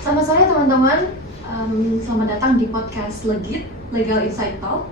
Selamat sore teman-teman, selamat datang di podcast Legit, Legal Insight Talk.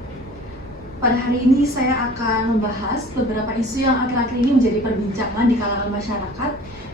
Pada hari ini saya akan membahas beberapa isu yang akhir-akhir ini menjadi perbincangan di kalangan masyarakat,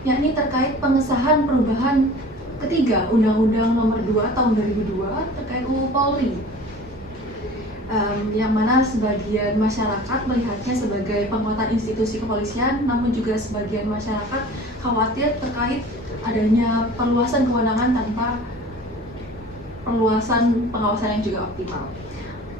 yakni terkait pengesahan perubahan ketiga Undang-Undang Nomor 2 Tahun 2002 terkait UU Polri. Yang mana sebagian masyarakat melihatnya sebagai penguatan institusi kepolisian, namun juga sebagian masyarakat khawatir terkait adanya perluasan kewenangan tanpa perluasan pengawasan yang juga optimal.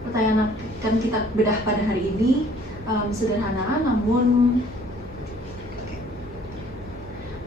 Pertanyaan yang akan kita bedah pada hari ini sederhana, namun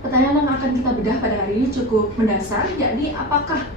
pertanyaan yang akan kita bedah pada hari ini cukup mendasar, yakni apakah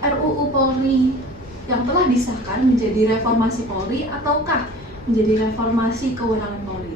RUU Polri yang telah disahkan menjadi reformasi Polri ataukah menjadi reformasi kewenangan Polri.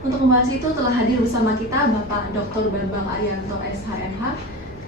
Untuk membahas itu telah hadir bersama kita Bapak Dr. Bambang Arianto SHMH.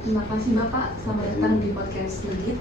Terima kasih Bapak, selamat datang di podcast Legit.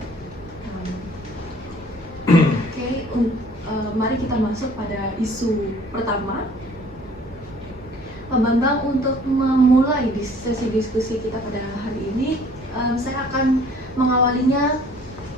Mari kita masuk pada isu pertama. Pak Bambang, untuk memulai sesi diskusi kita pada hari ini, saya akan mengawalinya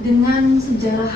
dengan sejarah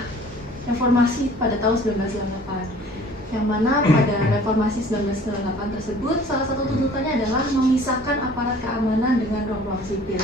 reformasi pada tahun 1998, yang mana pada reformasi 1998 tersebut salah satu tuntutannya adalah memisahkan aparat keamanan dengan ruang-ruang sipil,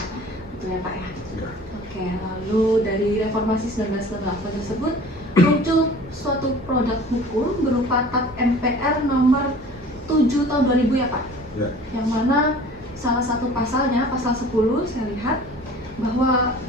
betul ya Pak ya? Oke, lalu dari reformasi 1998 tersebut muncul suatu produk hukum berupa TAP MPR nomor 7 tahun 2000 ya Pak? Ya. Yang mana salah satu pasalnya, pasal 10, saya lihat bahwa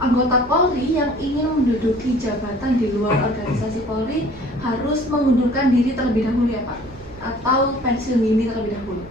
anggota Polri yang ingin menduduki jabatan di luar organisasi Polri harus mengundurkan diri terlebih dahulu ya Pak, atau pensiun dini terlebih dahulu.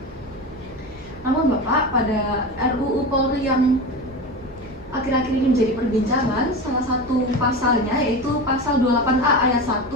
Namun Bapak, pada RUU Polri yang akhir-akhir ini menjadi perbincangan, salah satu pasalnya yaitu pasal 28A ayat 1,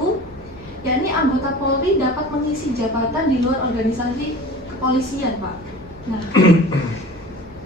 yakni anggota Polri dapat mengisi jabatan di luar organisasi kepolisian Pak. Nah,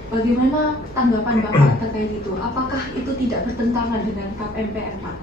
bagaimana tanggapan Bapak terkait itu? Apakah itu tidak bertentangan dengan TAP MPR, Pak?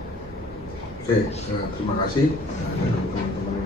Oke, terima kasih dari teman-teman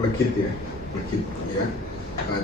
Legit ya.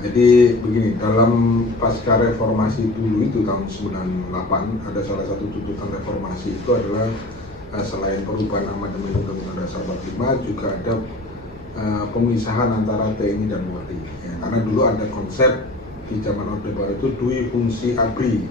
Jadi begini, dalam pasca reformasi dulu itu tahun 98 ada salah satu tuntutan reformasi itu adalah selain perubahan amandemen Undang-Undang Dasar 45 juga ada pemisahan antara TNI dan Polri. Ya, karena dulu ada konsep di zaman Orde Baru itu dui fungsi ABRI,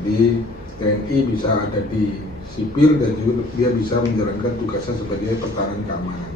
jadi TNI bisa ada di sipil dan juga dia bisa menjalankan tugasnya sebagai pertahanan keamanan.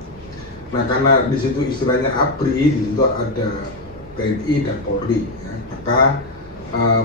Nah, karena di situ istilahnya ABRI, di situ ada TNI dan Polri, ya. Maka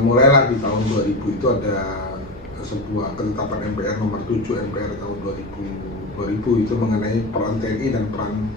mulailah di tahun 2000 itu ada sebuah ketetapan MPR nomor 7 MPR tahun 2000 itu mengenai peran TNI dan peran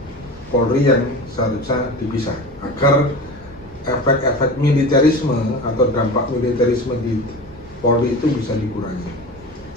Polri yang seharusnya dipisah agar efek-efek militerisme atau dampak militerisme di Polri itu bisa dikurangi.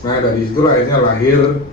Nah, dari situlah akhirnya lahir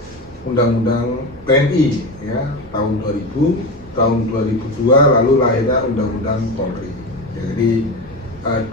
Undang-Undang TNI ya tahun 2000, tahun 2002 lalu lahirnya Undang-Undang Polri. Ya, jadi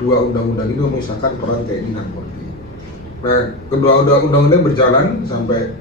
dua undang-undang ini memisahkan peran TNI dan Polri. Nah, kedua undang-undang ini berjalan sampai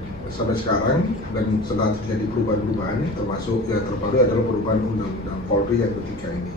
sekarang dan setelah terjadi perubahan-perubahan, termasuk yang terbaru adalah perubahan Undang-Undang Polri yang ketiga ini.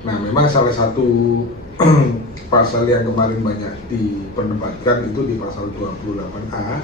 Nah, memang salah satu pasal yang kemarin banyak diperdebatkan itu di pasal 28A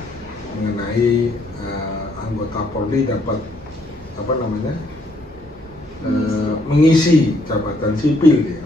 mengenai anggota Polri dapat mengisi jabatan sipil, ya,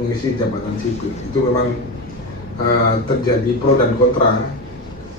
mengisi jabatan sipil. Itu memang terjadi pro dan kontra,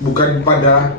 bukan pada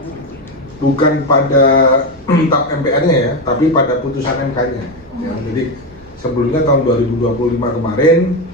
TAP MPR-nya ya, tapi pada putusan MK-nya. Ya, jadi sebelumnya tahun 2025 kemarin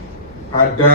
ada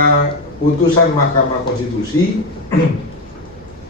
putusan Mahkamah Konstitusi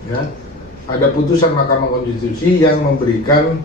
ya, ada putusan Mahkamah Konstitusi yang memberikan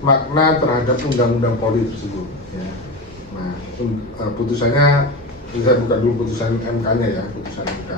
makna terhadap Undang-Undang Polri tersebut ya. Nah, putusannya saya buka dulu putusan MK-nya ya, putusan MK.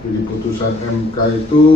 Jadi putusan MK itu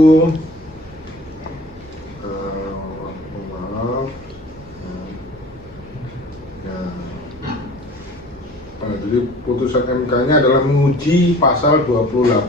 jadi putusan MK-nya adalah menguji pasal 28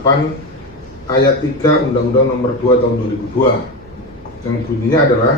ayat 3 Undang-Undang Nomor 2 Tahun 2002 yang bunyinya adalah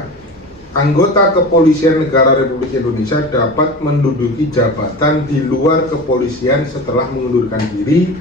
anggota kepolisian negara Republik Indonesia dapat menduduki jabatan di luar kepolisian setelah mengundurkan diri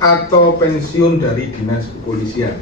atau pensiun dari dinas kepolisian.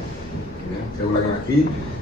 Ya, saya ulangi lagi,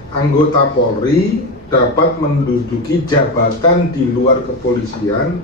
anggota Polri dapat menduduki jabatan di luar kepolisian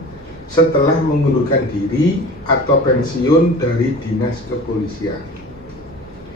setelah mengundurkan diri atau pensiun dari dinas kepolisian.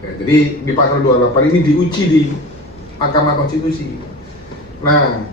Ya, jadi di pasal 28 ini diuji di Mahkamah Konstitusi. Nah,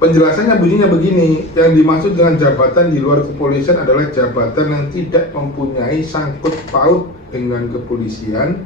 penjelasannya bunyinya begini, yang dimaksud dengan jabatan di luar kepolisian adalah jabatan yang tidak mempunyai sangkut paut dengan kepolisian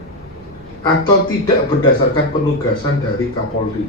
atau tidak berdasarkan penugasan dari Kapolri.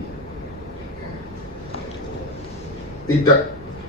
Tidak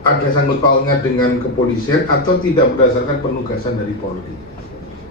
ada sangkut pautnya dengan kepolisian atau tidak berdasarkan penugasan dari Polri.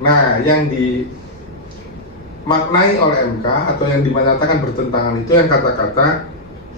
Nah, yang dimaknai oleh MK atau yang dinyatakan bertentangan itu yang kata-kata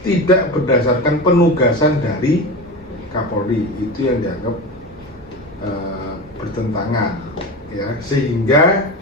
tidak berdasarkan penugasan dari Kapolri, itu yang dianggap bertentangan, ya, sehingga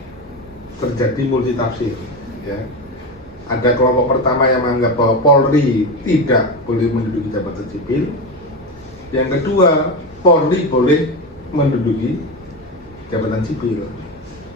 terjadi multitafsir. Ya, ada kelompok pertama yang menganggap bahwa Polri tidak boleh menduduki jabatan sipil. Yang kedua, Polri boleh menduduki jabatan sipil.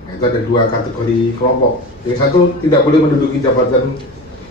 Nah, itu ada dua kategori kelompok. Yang satu tidak boleh menduduki jabatan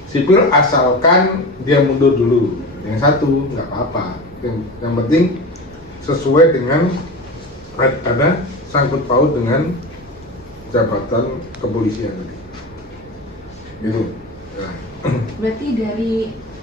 sipil asalkan dia mundur dulu. Yang satu nggak apa-apa. Yang penting sesuai dengan ada sangkut paut dengan jabatan kepolisian tadi. Gitu. Ya. Berarti dari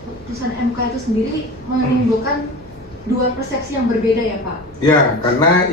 putusan MK itu sendiri menimbulkan dua persepsi yang berbeda ya Pak? Ya, karena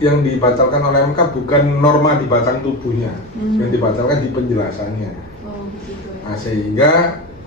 yang dibatalkan oleh MK bukan norma di batang tubuhnya, yang dibatalkan di penjelasannya. Oh, begitu ya. Nah, sehingga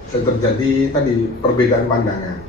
terjadi tadi perbedaan pandangan.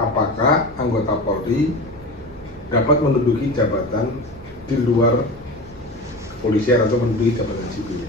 Apakah anggota Polri dapat menduduki jabatan di luar kepolisian atau menduduki jabatan sipil?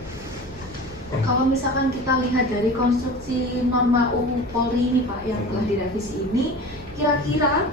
Kalau misalkan kita lihat dari konstruksi norma UU Polri ini Pak yang telah direvisi ini, kira-kira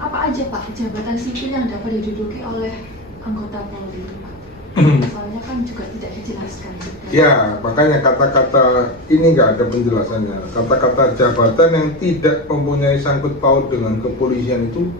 apa aja Pak jabatan sipil yang dapat diduduki oleh anggota Polri Pak? Soalnya kan juga tidak dijelaskan. Ya, makanya kata-kata ini nggak ada penjelasannya. Kata-kata jabatan yang tidak mempunyai sangkut paut dengan kepolisian itu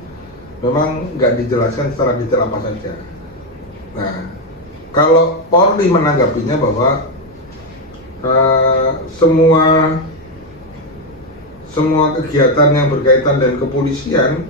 memang nggak dijelaskan secara detail apa saja. Nah, kalau Polri menanggapinya bahwa semua kegiatan yang berkaitan dengan kepolisian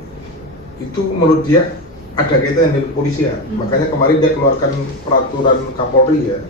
itu menurut dia ada kaitan dengan kepolisian. Makanya kemarin dia keluarkan peraturan Kapolri ya.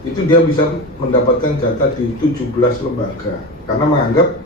Itu dia bisa mendapatkan jatah di 17 lembaga karena menganggap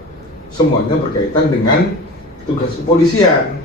semuanya berkaitan dengan tugas kepolisian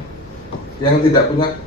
yang tidak punya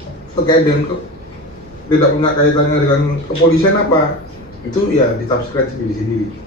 tidak punya kaitannya dengan kepolisian apa itu ya ditafsirkan sendiri-sendiri.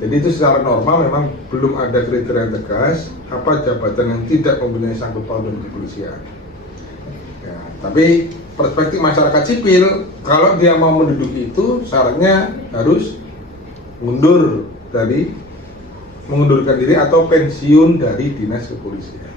Jadi itu secara normal memang belum ada kriteria tegas apa jabatan yang tidak mempunyai sangkut paut dengan kepolisian. Ya, tapi perspektif masyarakat sipil kalau dia mau menduduki itu syaratnya harus mengundurkan diri atau pensiun dari dinas kepolisian.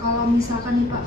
Kalau misalkan nih Pak,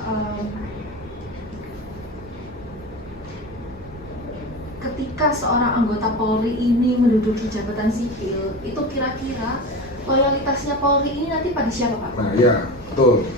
ketika seorang anggota Polri ini menduduki jabatan sipil, itu kira-kira loyalitasnya Polri ini nanti pada siapa Pak? Nah ya, betul.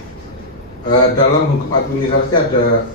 Dalam hukum administrasi ada,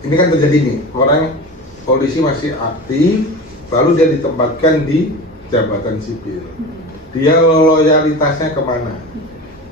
ini kan terjadi nih, orang polisi masih aktif, lalu dia ditempatkan di jabatan sipil. Dia loyalitasnya kemana?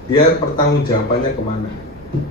Dia pertanggungjawabannya kemana?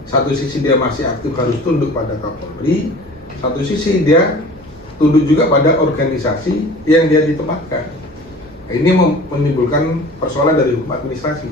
Satu sisi dia masih aktif harus tunduk pada Kapolri, satu sisi dia tunduk juga pada organisasi yang dia ditempatkan. Nah, ini menimbulkan persoalan dari hukum administrasi.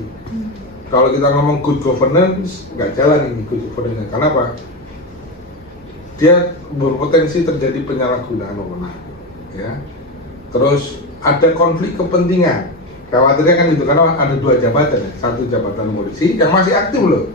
Kalau kita ngomong good governance, nggak jalan ini good governance. Kenapa? Dia berpotensi terjadi penyalahgunaan wewenang, ya. Terus ada konflik kepentingan. Khawatirnya kan gitu, karena ada dua jabatan, ya. Satu jabatan polisi yang masih aktif loh,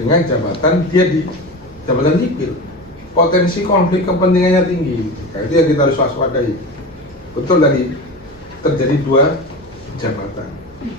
dengan jabatan dia di jabatan sipil. Potensi konflik kepentingannya tinggi. Nah, itu yang kita harus waspadai. Betul tadi terjadi dua jabatan.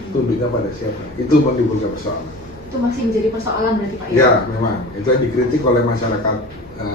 Tunduknya pada siapa? Itu menimbulkan persoalan. Itu masih menjadi persoalan berarti Pak ya? Ya, memang. Itu yang dikritik oleh masyarakat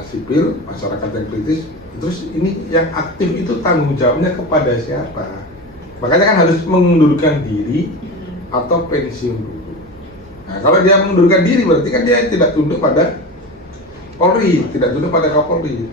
sipil, masyarakat yang kritis. Terus ini yang aktif itu tanggung jawabnya kepada siapa? Makanya kan harus mengundurkan diri atau pensiun dulu. Nah, kalau dia mengundurkan diri berarti kan dia tidak tunduk pada Polri, tidak tunduk pada Kapolri.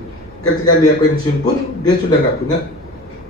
ketika dia pensiun pun dia sudah nggak punya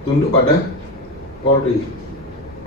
tunduk pada Polri.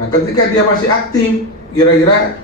Nah, ketika dia masih aktif, kira-kira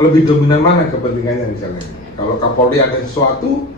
lebih dominan mana kepentingannya misalnya? Kalau Kapolri ada sesuatu,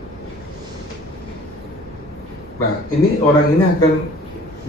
nah ini orang ini akan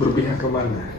berpihak kemana?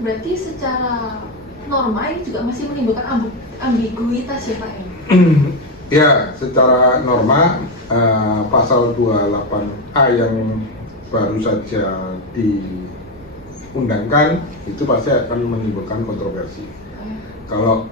Berarti secara norma ini juga masih menimbulkan ambiguitas ya Pak ya? Ya, secara norma pasal 28A yang baru saja diundangkan itu pasti akan menimbulkan kontroversi. Kalau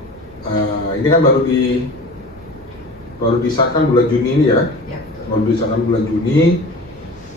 ini kan baru disahkan bulan Juni ini ya, baru disahkan bulan Juni,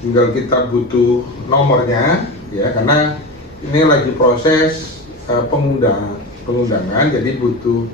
tinggal kita butuh nomornya ya, karena ini lagi proses pengundangan, jadi butuh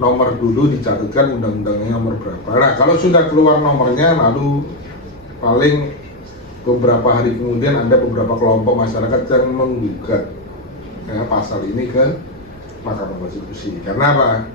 nomor dulu, dicatatkan undang-undangnya nomor berapa. Nah, kalau sudah keluar nomornya, lalu paling beberapa hari kemudian ada beberapa kelompok masyarakat yang menggugat ya, pasal ini ke Mahkamah Konstitusi. Karena apa?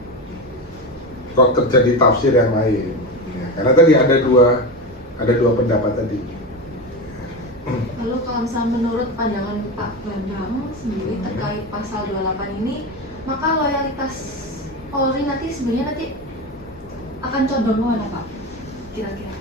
Kok terjadi tafsir yang lain? Ya, karena tadi ada dua pendapat tadi. Lalu kalau misalnya menurut pandangan Pak Bambang sendiri terkait pasal 28 ini, maka loyalitas Polri nanti akan condong kemana Pak? Kira-kira?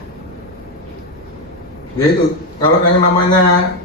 Ya itu, kalau yang namanya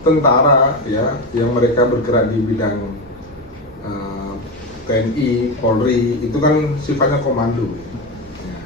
tentara ya, yang mereka bergerak di bidang TNI, Polri, itu kan sifatnya komando ya.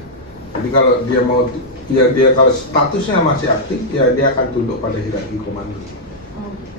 Jadi kalau dia mau, ya dia kalau statusnya masih aktif, ya dia akan tunduk pada hierarki komando.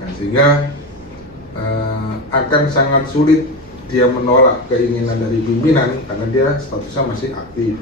Nah, sehingga akan sangat sulit dia menolak keinginan dari pimpinan karena dia statusnya masih aktif,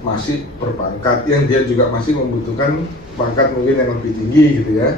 masih berpangkat, yang dia juga masih membutuhkan pangkat mungkin yang lebih tinggi gitu ya.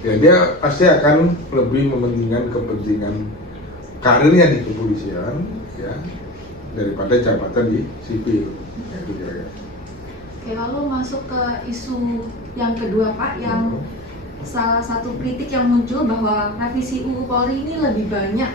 Ya dia pasti akan lebih mementingkan kepentingan karirnya di kepolisian ya daripada jabatan di sipil. Ya, itu kira-kira. Oke, lalu masuk ke isu yang kedua Pak, yang salah satu kritik yang muncul bahwa revisi UU Polri ini lebih banyak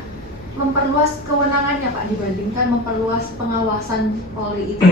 memperluas kewenangannya Pak dibandingkan memperluas pengawasan Polri itu.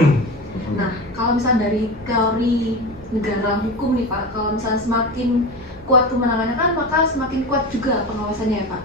Nah, kalau misalnya dari teori negara hukum nih Pak, kalau misalnya semakin kuat kewenangannya kan maka semakin kuat juga pengawasannya ya Pak.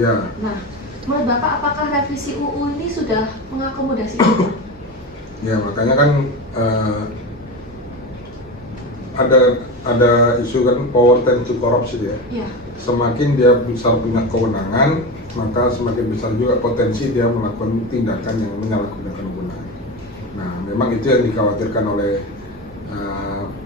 Ya. Nah, menurut Bapak apakah revisi UU ini sudah mengakomodasi itu? Ya, makanya kan ada isu kan power tend to corruption ya. Iya. Semakin dia besar punya kewenangan, maka semakin besar juga potensi dia melakukan tindakan yang menyalahgunakan kewenangan. Nah, memang itu yang dikhawatirkan oleh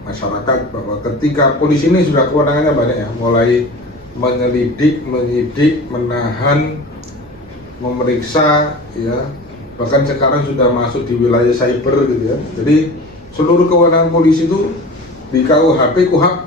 masyarakat, bahwa ketika polisi ini sudah kewenangannya banyak ya, mulai menyelidik, menyidik, menahan, memeriksa ya, bahkan sekarang sudah masuk di wilayah cyber gitu ya. Jadi seluruh kewenangan polisi itu di KUHP, KUHAP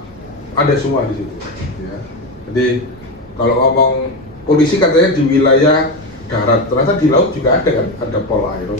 ada semua di situ ya. Jadi kalau ngomong polisi katanya di wilayah darat, ternyata di laut juga ada kan, ada Polair.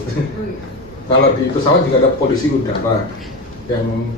Kalau di pesawat juga ada polisi udara yang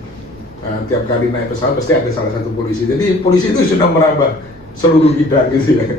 tiap kali naik pesawat pasti ada salah satu polisi. Jadi polisi itu sudah merambah seluruh bidang gitu ya.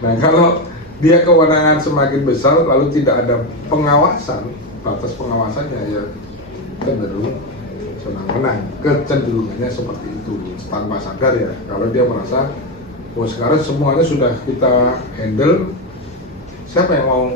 Nah, kalau dia kewenangan semakin besar lalu tidak ada pengawasan, batas pengawasannya ya cenderung senang-senang, kecenderungannya seperti itu tanpa sadar ya. Kalau dia merasa bahwa sekarang semuanya sudah kita handle, siapa yang mau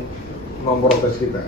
memprotes kita?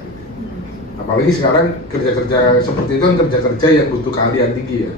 Apalagi sekarang kerja-kerja seperti itu kan kerja-kerja yang butuh keahlian tinggi ya.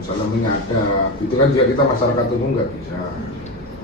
Misalnya menyadap, itu kan juga kita masyarakat umum nggak bisa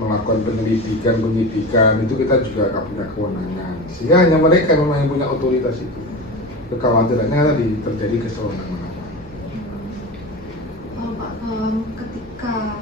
melakukan penyidikan itu, kita juga nggak punya kewenangan, sehingga hanya mereka memang yang punya otoritas itu. Kekhawatirannya tadi terjadi kesewenang-wenangan. Pak, ketika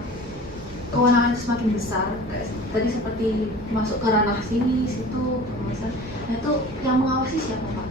kewenangan semakin besar, kayak tadi seperti masuk ke ranah sini, situ, pengawasan, nah itu yang mengawasi siapa Pak?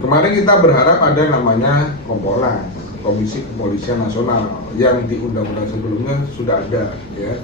Kemarin kita berharap ada namanya Kompolnas, Komisi Kepolisian Nasional, yang di undang-undang sebelumnya sudah ada ya.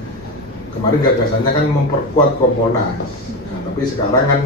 Kemarin gagasannya kan memperkuat Kompolnas, nah, tapi sekarang kan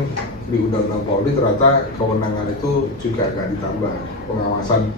di Undang-Undang Polri ternyata kewenangan itu juga agak ditambah pengawasan.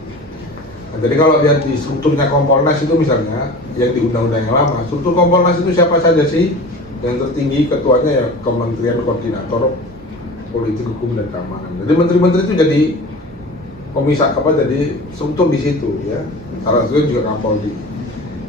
Nah, jadi kalau lihat di strukturnya Kompolnas itu misalnya yang di Undang-Undang yang lama, struktur Kompolnas itu siapa saja sih? Yang tertinggi ketuanya ya Kementerian Koordinator Politik Hukum dan Keamanan. Jadi menteri-menteri itu jadi komisar apa jadi struktur di situ ya. Salah satunya juga Kapolri.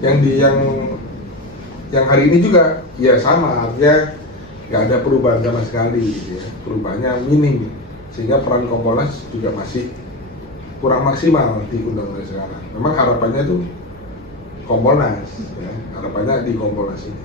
Yang hari ini juga ya sama, artinya nggak ada perubahan sama sekali gitu ya. Perubahannya minim, sehingga peran Kompolnas juga masih kurang maksimal di undang-undang sekarang. Memang harapannya tuh Kompolnas ya, harapannya di Kompolnas ini.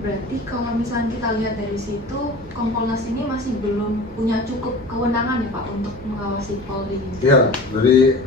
Berarti kalau misalnya kita lihat dari situ, Kompolnas ini masih belum punya cukup kewenangan ya Pak untuk mengawasi Polri. Ya, jadi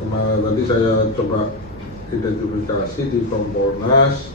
kemarin tadi saya coba identifikasi di Kompolnas.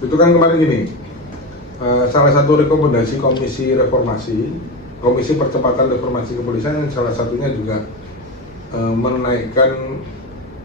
Itu kan kemarin gini, salah satu rekomendasi Komisi Reformasi, Komisi Percepatan Reformasi Kepolisian, yang salah satunya juga menaikkan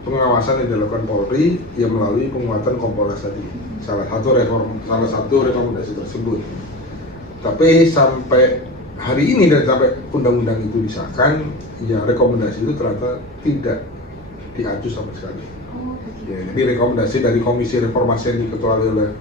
pengawasan yang dilakukan Polri yang melalui penguatan Kompolnas tadi. Salah satu rekomendasi tersebut. Tapi sampai hari ini dan sampai undang-undang itu disahkan, ya rekomendasi itu ternyata tidak diacu sama sekali. Ya, jadi rekomendasi dari Komisi Reformasi yang diketuai oleh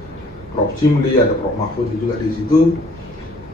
Prof. Jimli, ada Prof. Mahfud juga di situ,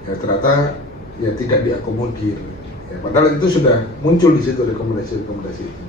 ya ternyata ya tidak diakomodir. Ya, padahal itu sudah muncul di situ rekomendasi-rekomendasi itu.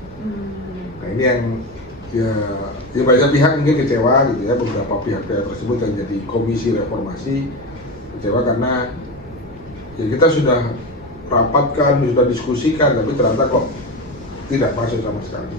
Nah ini yang ya banyak pihak mungkin kecewa gitu ya, beberapa pihak-pihak tersebut yang jadi Komisi Reformasi kecewa karena ya kita sudah rapatkan, sudah diskusikan, tapi ternyata kok tidak masuk sama sekali.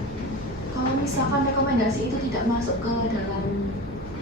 Kalau misalkan rekomendasi itu tidak masuk ke dalam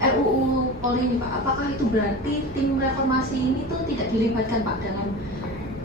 RUU Polri ini Pak, apakah itu berarti tim reformasi ini tuh tidak dilibatkan Pak dalam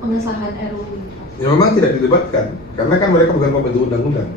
pengesahan RUU ini Pak? Ya memang tidak dilibatkan, karena kan mereka bukan pembentuk undang-undang.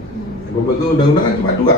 Pembentuk undang-undang kan cuma dua,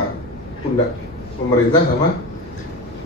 pemerintah sama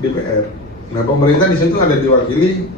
DPR. Nah pemerintah di situ ada diwakili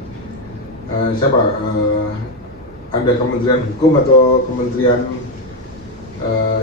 ada Kementerian Hukum atau Kementerian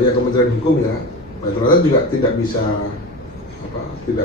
Kementerian Hukum ya. Nah, ternyata juga tidak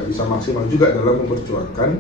bisa maksimal juga dalam memperjuangkan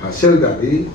hasil dari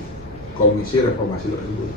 Komisi Reformasi tersebut.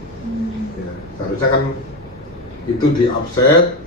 Ya, seharusnya kan itu di-offset,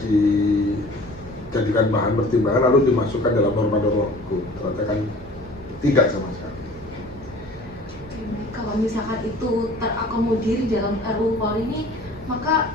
dijadikan bahan pertimbangan lalu dimasukkan dalam norma-norma hukum. Ternyata kan tidak sama sekali. Kalau misalkan itu terakomodir dalam RUU Polri ini, maka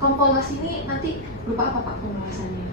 Kompolnas ini nanti berupa apa Pak pengawasannya?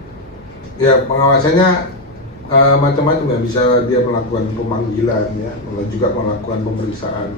Ya pengawasannya macam-macam ya, bisa dia melakukan pemanggilan ya, juga melakukan pemeriksaan.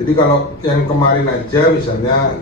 Jadi kalau yang kemarin aja misalnya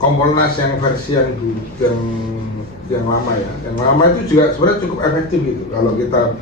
Kompolnas yang versi yang lama ya, yang lama itu juga sebenarnya cukup efektif gitu kalau kita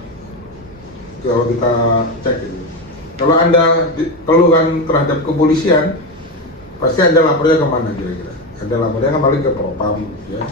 cek gitu. Kalau Anda keluhan terhadap kepolisian, pasti Anda lapornya kemana kira-kira? Anda lapornya kembali ke Propam ya.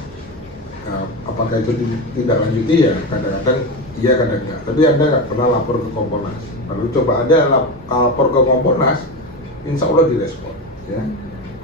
Nah, apakah itu ditindaklanjuti ya? Kadang-kadang iya, kadang enggak. Tapi Anda nggak pernah lapor ke Kompolnas. Lalu coba Anda lapor ke Kompolnas, insya Allah direspon ya.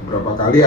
Beberapa kali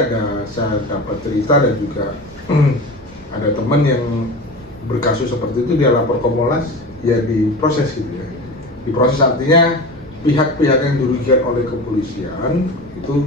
saya dapat cerita dan juga ada teman yang berkasus seperti itu, dia lapor Kompolnas, ya diproses gitu ya. Diproses artinya pihak-pihak yang dirugikan oleh kepolisian itu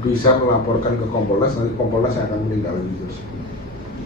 bisa melaporkan ke Kompolnas, nanti Kompolnas yang akan menindaklanjuti.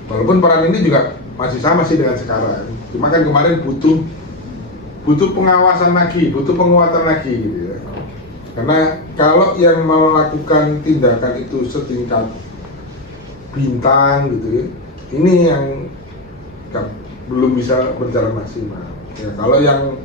Walaupun peran ini juga masih sama sih dengan sekarang, cuma kan kemarin butuh pengawasan lagi, butuh penguatan lagi gitu ya. Karena kalau yang melakukan tindakan itu setingkat bintang gitu ya, ini yang belum bisa berjalan maksimal. Ya, kalau yang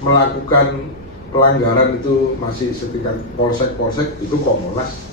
melakukan pelanggaran itu masih setingkat polsek itu Kompolnas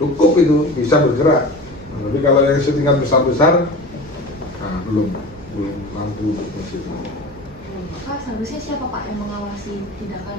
cukup itu bisa bergerak. Nah, tapi kalau yang setingkat besar belum mampu untuk ke situ. Pak, seharusnya siapa Pak yang mengawasi tindakan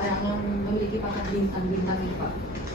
yang memiliki pangkat bintang-bintang ini Pak?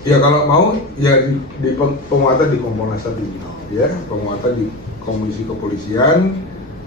Ya kalau mau ya di penguatan di Kompolnas tadi ya, penguatan di Komisi Kepolisian,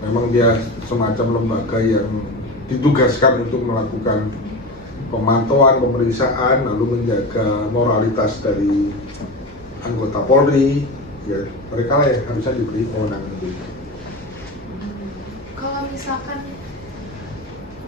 memang dia semacam lembaga yang ditugaskan untuk melakukan pemantauan, pemeriksaan, lalu menjaga moralitas dari anggota Polri. Ya mereka lah yang harusnya diberi kewenangan itu. Kalau misalkan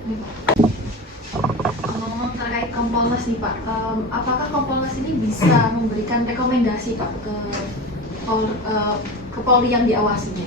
nih Pak, ngomong terkait Kompolnas nih Pak, apakah Kompolnas ini bisa memberikan rekomendasi Pak ke ke Polri yang diawasinya?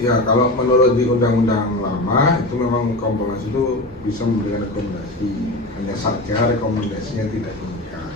Ya, kalau menurut di undang-undang lama itu memang Kompolnas itu bisa memberikan rekomendasi, hanya saja rekomendasinya tidak mengikat.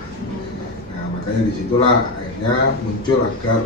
Nah, makanya disitulah akhirnya muncul agar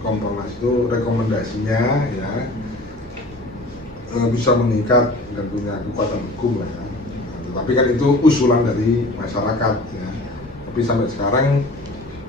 Kompolnas itu rekomendasinya ya bisa mengikat dan punya kekuatan hukum lah ya. Nah, tetapi kan itu usulan dari masyarakat ya. Tapi sampai sekarang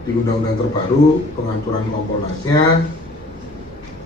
di undang-undang terbaru pengaturan Kompolnasnya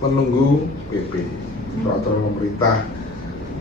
menunggu PP, peraturan pemerintah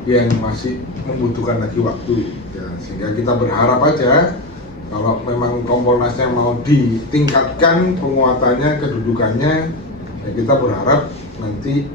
yang masih membutuhkan lagi waktu ya, sehingga kita berharap aja kalau memang Kompolnasnya mau ditingkatkan penguatannya, kedudukannya ya, kita berharap nanti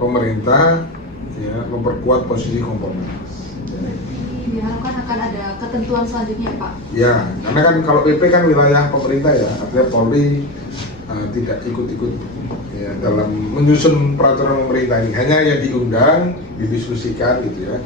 pemerintah ya memperkuat posisi Kompolnas ya. Diharapkan akan ada ketentuan selanjutnya ya Pak? Ya, karena kan kalau PP kan wilayah pemerintah ya, artinya Polri tidak ikut-ikut ya, dalam menyusun peraturan pemerintah ini, hanya ya diundang, didiskusikan gitu ya,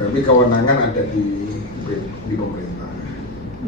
tapi kewenangan ada di pemerintah.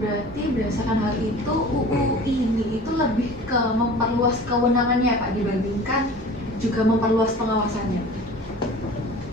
Berarti berdasarkan hal itu UU ini itu lebih ke memperluas kewenangannya Pak dibandingkan juga memperluas pengawasannya?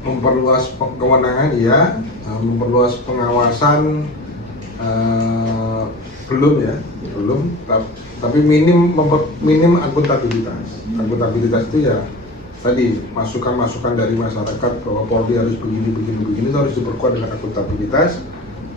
Memperluas kewenangan ya, memperluas pengawasan belum ya, belum. Tapi minim akuntabilitas. Akuntabilitas itu ya tadi masukan-masukan dari masyarakat bahwa Polri harus begini itu harus diperkuat dengan akuntabilitas,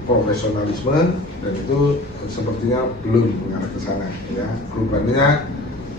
profesionalisme, dan itu sepertinya belum mengarah ke sana ya.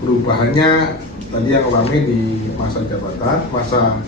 Perubahannya tadi yang ramai di masa jabatan, masa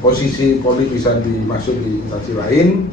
posisi Polri bisa dimasuk di instansi lain,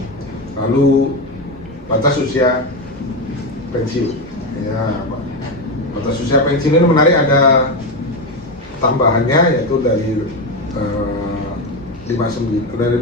lalu batas usia pensiun ya. Batas usia pensiun ini menarik, ada tambahannya yaitu dari 58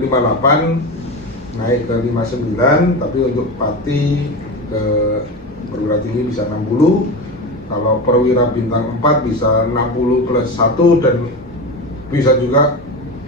naik ke 59, tapi untuk Pati ke perwira tinggi bisa 60, kalau perwira bintang 4 bisa 60 plus 1, dan bisa juga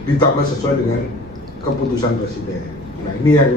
ditambah sesuai dengan keputusan presiden. Nah, ini yang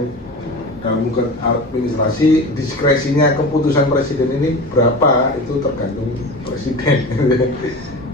mungkin administrasi diskresinya keputusan presiden ini berapa itu tergantung presiden.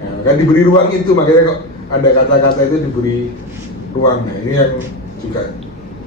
Nah, kan diberi ruang itu, makanya kok ada kata-kata itu diberi ruang. Nah, ini yang juga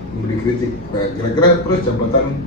memberi kritik. Nah, kira-kira terus jabatan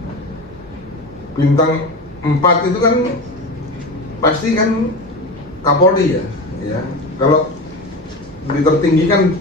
bintang 4 itu kan pasti kan Kapolri ya. Kalau di tertinggi kan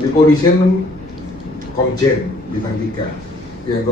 di polisian Komjen bintang 3, yang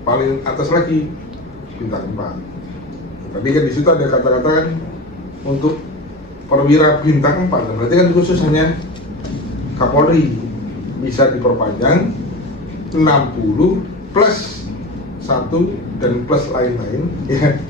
paling atas lagi bintang 4. Tadi kan di situ ada kata-kata kan untuk perwira bintang 4, berarti kan khusus hanya Kapolri bisa diperpanjang 60 plus 1 dan plus lain-lain ya,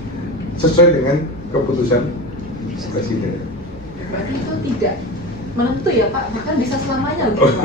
sesuai dengan keputusan presiden. Berarti itu tidak menentu ya Pak, bahkan bisa selamanya gitu Pak?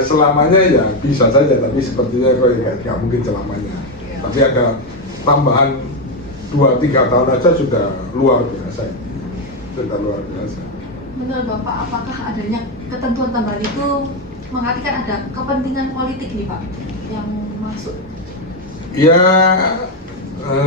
Selamanya ya bisa saja, tapi sepertinya kok ya nggak mungkin selamanya. Ya. Tapi ada tambahan 2-3 tahun aja sudah luar biasa. Sudah luar biasa. Menurut Bapak, apakah adanya ketentuan tambahan itu mengartikan ada kepentingan politik nih Pak yang masuk? Ya,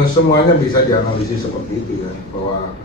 semuanya bisa dianalisis seperti itu ya, bahwa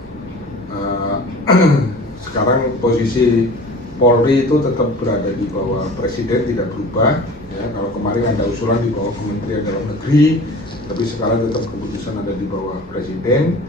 sekarang posisi Polri itu tetap berada di bawah presiden, tidak berubah ya. Kalau kemarin ada usulan di bawah Kementerian Dalam Negeri, tapi sekarang tetap keputusan ada di bawah presiden.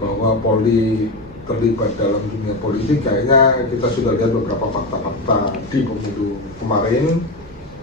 Bahwa Polri terlibat dalam dunia politik, kayaknya kita sudah lihat beberapa fakta-fakta di pemilu kemarin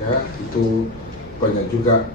ya, itu banyak juga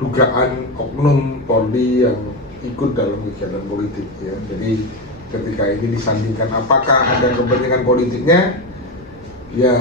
dugaan oknum Polri yang ikut dalam kegiatan politik ya. Jadi ketika ini disandingkan apakah ada kepentingan politiknya, ya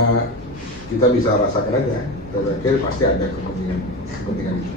kita bisa rasakan aja, terakhir pasti ada kepentingan itu.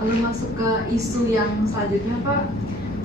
Lalu masuk ke isu yang selanjutnya Pak,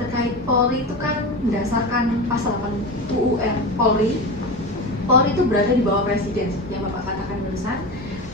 terkait Polri itu kan berdasarkan pasal 8 UUR Polri itu berada di bawah presiden yang Bapak katakan barusan.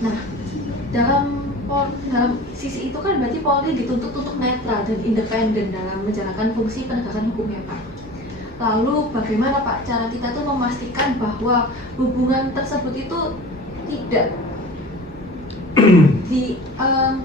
Nah, dalam sisi itu kan berarti Polri dituntut untuk netral dan independen dalam menjalankan fungsi penegakan hukumnya Pak. Lalu bagaimana Pak cara kita tuh memastikan bahwa hubungan tersebut itu tidak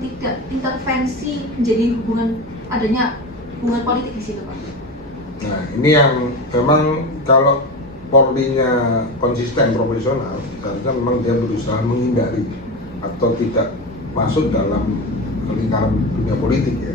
tidak intervensi menjadi hubungan adanya hubungan politik di situ, Pak? Nah, ini yang memang kalau Polri-nya konsisten profesional, seharusnya memang dia berusaha menghindari atau tidak masuk dalam lingkaran dunia politik ya.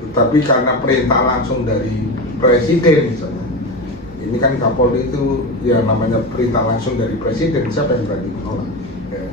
Tetapi karena perintah langsung dari presiden misalnya, ini kan Kapolri itu ya namanya perintah langsung dari presiden, siapa yang berani menolak? Ya.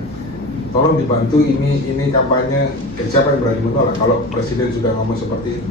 Tolong dibantu ini kampanye, siapa yang berani menolak kalau presiden sudah ngomong seperti itu?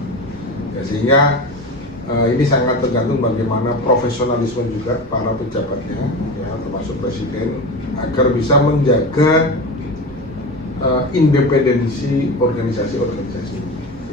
Ya, sehingga ini sangat tergantung bagaimana profesionalisme juga para pejabatnya, ya, termasuk presiden, agar bisa menjaga independensi organisasi-organisasi,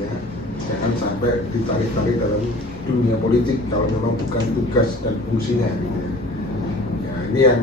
ya, jangan sampai ditarik-tarik dalam dunia politik kalau memang bukan tugas dan fungsinya, gitu ya. Ya, ini yang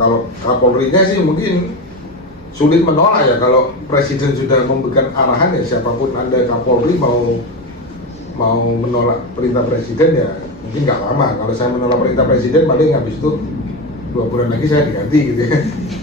kalau Kapolri-nya sih mungkin sulit menolak ya, kalau presiden sudah memberikan arahan ya siapapun Anda Kapolri mau menolak perintah presiden ya mungkin nggak lama. Kalau saya menolak perintah presiden paling habis itu 2 bulan lagi saya diganti gitu ya.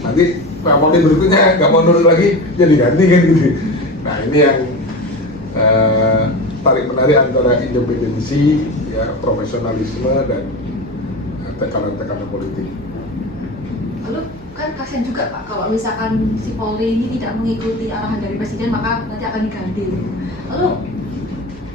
Nanti Kapolri berikutnya nggak mau nurut lagi dia diganti kan gitu. Nah ini yang tarik menarik antara independensi, ya, profesionalisme dan tekanan-tekanan politik. Lalu kan kasihan juga Pak kalau misalkan si Polri ini tidak mengikuti arahan dari presiden maka nanti akan diganti. Lalu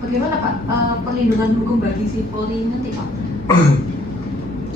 bagaimana Pak perlindungan hukum bagi si Polri nanti Pak?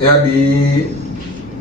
Ya di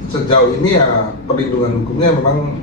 sejauh ini ya perlindungan hukumnya memang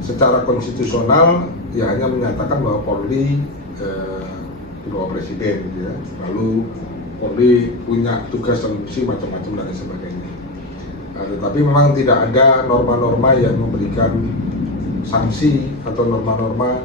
secara konstitusional ya hanya menyatakan bahwa Polri di bawah presiden gitu ya. Lalu Polri punya tugas dan fungsi macam-macam dan sebagainya. Tetapi memang tidak ada norma-norma yang memberikan sanksi atau norma-norma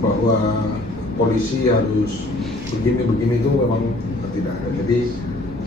bahwa polisi harus begini-begini itu memang tidak ada. Jadi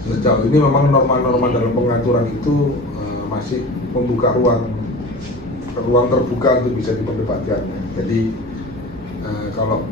sejauh ini memang norma-norma dalam pengaturan itu masih membuka ruang terbuka untuk bisa diperdebatkan. Jadi kalau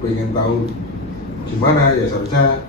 pengen tahu gimana ya seharusnya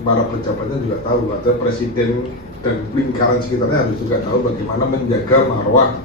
para pejabatnya juga tahu, atau presiden dan lingkaran sekitarnya harus juga tahu bagaimana menjaga marwah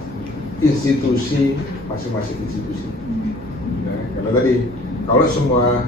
institusi masing-masing institusi. Ya, karena tadi kalau semua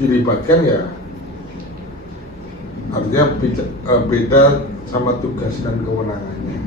dilibatkan ya artinya beda sama tugas dan kewenangannya.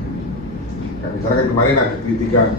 Nah, misalkan kemarin ada kritikan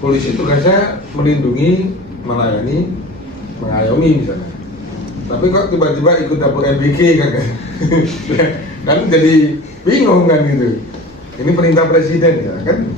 polisi tugasnya melindungi, melayani, mengayomi misalnya. Tapi kok tiba-tiba ikut dapur LBG kan? Kan jadi bingung kan gitu. Ini perintah presiden ya kan?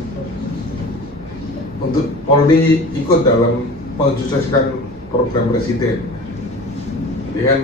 Untuk Polri ikut dalam mensukseskan program presiden. Jadi kan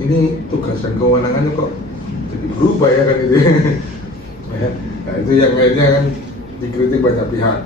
ini tugas dan kewenangannya kok jadi berubah ya kan itu. Nah itu yang lainnya kan dikritik banyak pihak.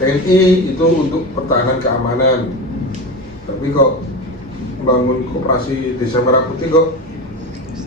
TNI itu untuk pertahanan keamanan, tapi kok membangun koperasi Desa Merah Putih kok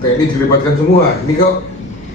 TNI dilibatkan semua, ini kok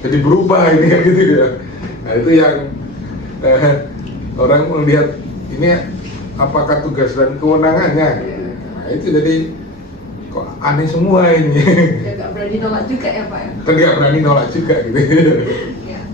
jadi berubah ini kan gitu ya. Nah itu yang orang melihat ini apakah tugas dan kewenangannya. Nah itu jadi kok aneh semua ini. Nggak berani nolak juga ya Pak ya? Kan nggak berani nolak juga gitu. Ya.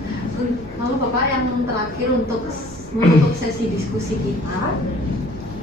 Lalu Bapak yang terakhir untuk menutup sesi diskusi kita,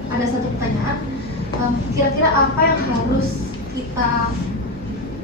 ada satu pertanyaan. Kira-kira apa yang harus kita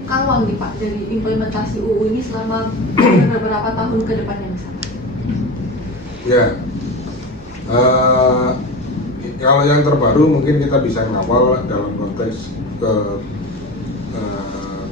kawal nih Pak dari implementasi UU ini selama beberapa tahun ke depannya misalnya? Ya, kalau yang terbaru mungkin kita bisa ngawal dalam konteks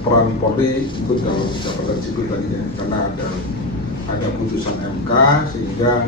peran Polri ikut dalam jabatan sipil tadi ya, karena ada putusan MK sehingga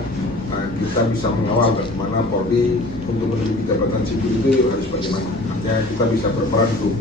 kita bisa mengawal bagaimana Polri untuk menduduki jabatan sipil itu harus bagaimana. Artinya kita bisa berperan untuk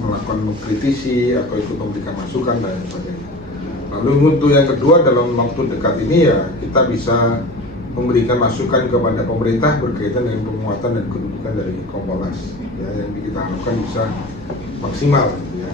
melakukan mengkritisi atau ikut memberikan masukan dan sebagainya. Lalu untuk yang kedua dalam waktu dekat ini ya kita bisa memberikan masukan kepada pemerintah berkaitan dengan penguatan dan kedudukan dari Kompolnas ya, yang kita harapkan bisa maksimal gitu ya.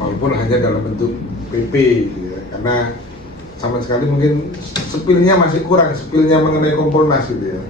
Walaupun hanya dalam bentuk PP gitu ya, karena sama sekali mungkin spillnya masih kurang, spillnya mengenai Kompolnas gitu ya,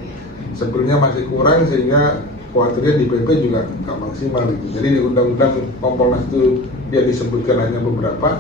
spillnya masih kurang sehingga khawatirnya di PP juga nggak maksimal gitu. Jadi di undang-undang Kompolnas itu dia disebutkan hanya beberapa,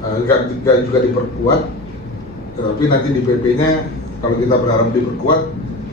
nggak juga diperkuat. Tetapi nanti di PP-nya kalau kita berharap diperkuat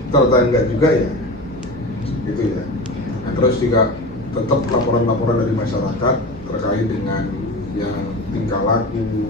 ternyata enggak juga ya, gitu ya. Nah, terus juga tetap laporan-laporan dari masyarakat terkait dengan yang tingkah laku,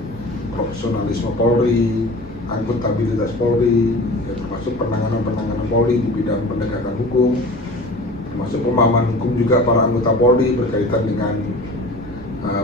profesionalisme Polri, akuntabilitas Polri, ya, termasuk penanganan Polri di bidang penegakan hukum, termasuk pemahaman hukum juga para anggota Polri berkaitan dengan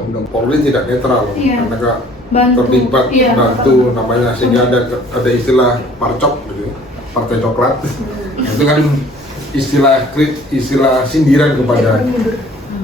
undang Polri tidak netral, karena terlibat bantu namanya, sehingga ada istilah parcok gitu, partai coklat. Itu kan istilah sindiran kepada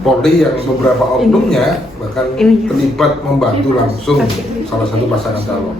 Polri yang beberapa oknumnya bahkan terlibat membantu langsung salah satu pasangan calon.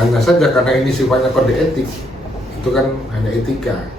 Hanya saja karena ini sifatnya kode etik, itu kan hanya etika.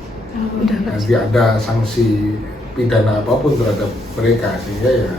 Nanti ada sanksi pidana apapun terhadap mereka, sehingga ya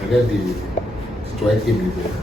akhirnya dicuekin gitu ya.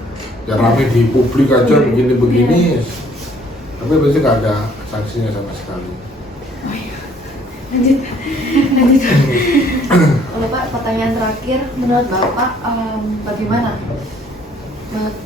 Ya rame di publik aja begini-begini, tapi biasanya nggak ada sanksinya sama sekali. Lanjut. Kalau Pak, pertanyaan terakhir, menurut Bapak bagaimana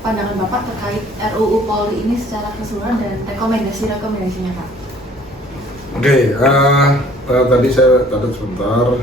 pandangan Bapak terkait RUU Polri ini secara keseluruhan dan rekomendasinya Pak? Oke, tadi saya catat sebentar.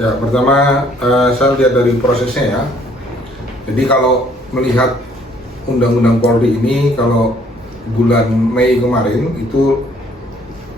Ya, pertama saya lihat dari prosesnya ya. Jadi kalau melihat Undang-Undang Polri ini, kalau bulan Mei kemarin itu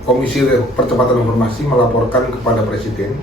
Komisi Percepatan Reformasi melaporkan kepada Presiden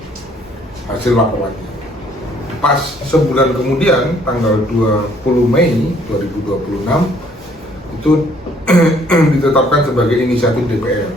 hasil laporannya. Pas sebulan kemudian, tanggal 20 Mei 2026 itu ditetapkan sebagai inisiatif DPR.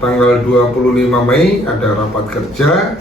Tanggal 25 Mei ada rapat kerja,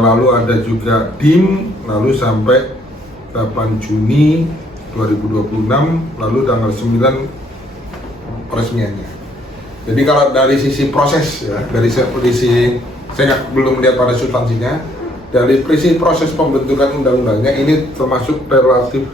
lalu ada juga DIM, lalu sampai 8 Juni 2026, lalu tanggal 9 peresmiannya. Jadi kalau dari sisi proses ya, dari sisi saya belum melihat pada substansinya, dari sisi proses pembentukan undang-undangnya ini termasuk relatif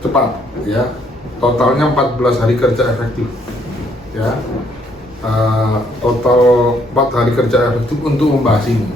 cepat ya. Totalnya 14 hari kerja efektif ya. Total 4 hari kerja efektif untuk membahas ini,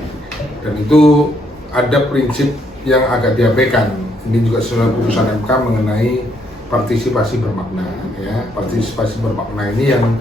dan itu ada prinsip yang agak diabaikan. Ini juga sesuai putusan MK mengenai partisipasi bermakna ya. Partisipasi bermakna ini yang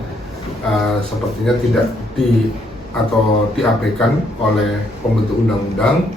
sepertinya tidak diabaikan oleh pembentuk undang-undang.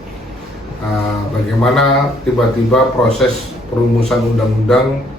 Bagaimana tiba-tiba proses perumusan undang-undang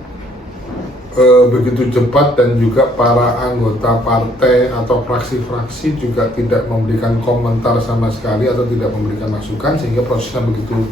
begitu cepat, dan juga para anggota partai atau fraksi-fraksi juga tidak memberikan komentar sama sekali atau tidak memberikan masukan, sehingga prosesnya begitu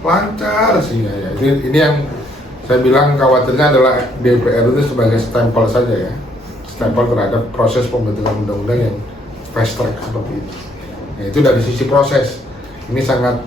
lancar. Sehingga ya ini yang saya bilang khawatirnya adalah DPR itu sebagai stempel saja ya, stempel terhadap proses pembentukan undang-undang yang fast track seperti itu. Nah, itu dari sisi proses ini sangat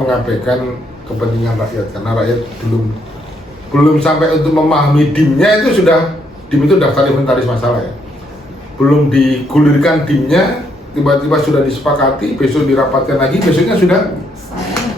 mengabaikan kepentingan rakyat, karena rakyat belum sampai untuk memahami DIM-nya itu DIM itu daftar inventaris masalah ya. Belum digulirkan DIM-nya, tiba-tiba sudah disepakati, besok dirapatkan lagi, besoknya sudah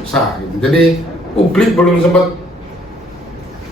sah gitu. Jadi publik belum sempat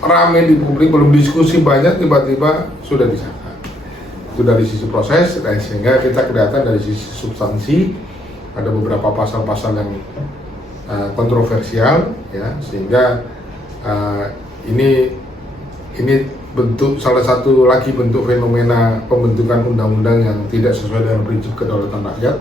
rame di publik, belum diskusi banyak, tiba-tiba sudah disahkan. Itu dari sisi proses, sehingga kita kelihatan dari sisi substansi ada beberapa pasal-pasal yang kontroversial ya, sehingga ini salah satu lagi bentuk fenomena pembentukan undang-undang yang tidak sesuai dengan prinsip kedaulatan rakyat.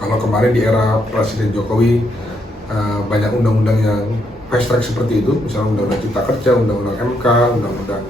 Kalau kemarin di era Presiden Jokowi banyak undang-undang yang fast track seperti itu, misalnya undang-undang Cipta Kerja, undang-undang MK, undang-undang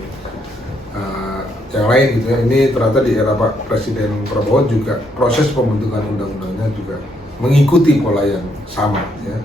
yang lain gitu ya. Ini ternyata di era Pak Presiden Prabowo juga proses pembentukan undang-undangnya juga mengikuti pola yang sama ya.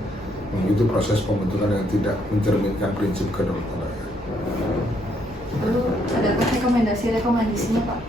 Itu proses pembentukan yang tidak mencerminkan prinsip kedaulatan rakyat. Lalu adakah rekomendasinya Pak?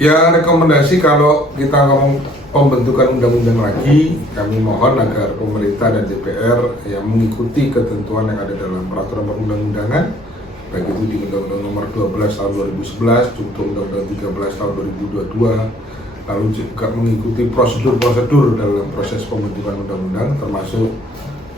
Ya, rekomendasi kalau kita ngomong pembentukan undang-undang lagi, kami mohon agar pemerintah dan DPR yang mengikuti ketentuan yang ada dalam peraturan perundang-undangan, baik itu di Undang-Undang Nomor 12 Tahun 2011, Junto Undang-Undang 13 Tahun 2022, lalu juga mengikuti prosedur-prosedur dalam proses pembentukan undang-undang, termasuk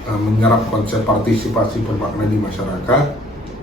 menyerap konsep partisipasi bermakna di masyarakat,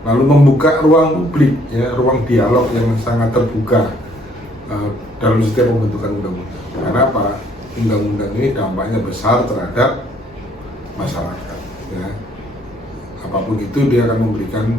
lalu membuka ruang publik, ya, ruang dialog yang sangat terbuka dalam setiap pembentukan undang-undang. Karena apa? Undang-undang ini dampaknya besar terhadap masyarakat, ya. Apapun itu dia akan memberikan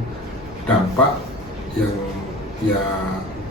dampak yang ya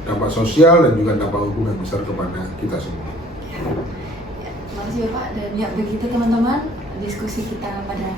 dampak sosial dan juga dampak hukum yang besar kepada kita semua. Ya, terima kasih Bapak, dan ya begitu teman-teman, diskusi kita pada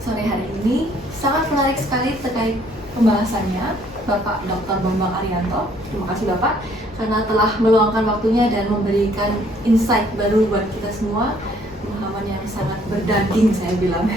sore hari ini sangat menarik sekali terkait pembahasannya Bapak Dr. Bambang Arianto. Terima kasih Bapak karena telah meluangkan waktunya dan memberikan insight baru buat kita semua, pemahaman yang sangat berdaging saya bilang.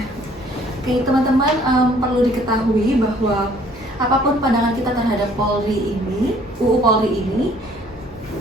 Oke teman-teman, perlu diketahui bahwa apapun pandangan kita terhadap Polri ini, UU Polri ini,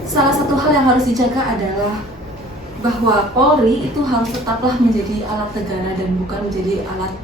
salah satu hal yang harus dijaga adalah bahwa Polri itu harus tetaplah menjadi alat negara dan bukan menjadi alat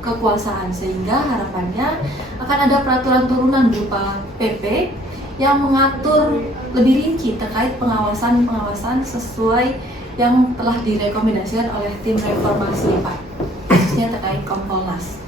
kekuasaan, sehingga harapannya akan ada peraturan turunan berupa PP yang mengatur lebih rinci terkait pengawasan sesuai yang telah direkomendasikan oleh tim reformasi Pak, khususnya terkait Kompolnas.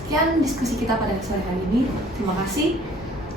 Sekian diskusi kita pada sore hari ini. Terima kasih.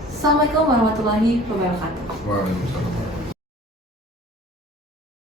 Assalamualaikum warahmatullahi wabarakatuh. Waalaikumsalam.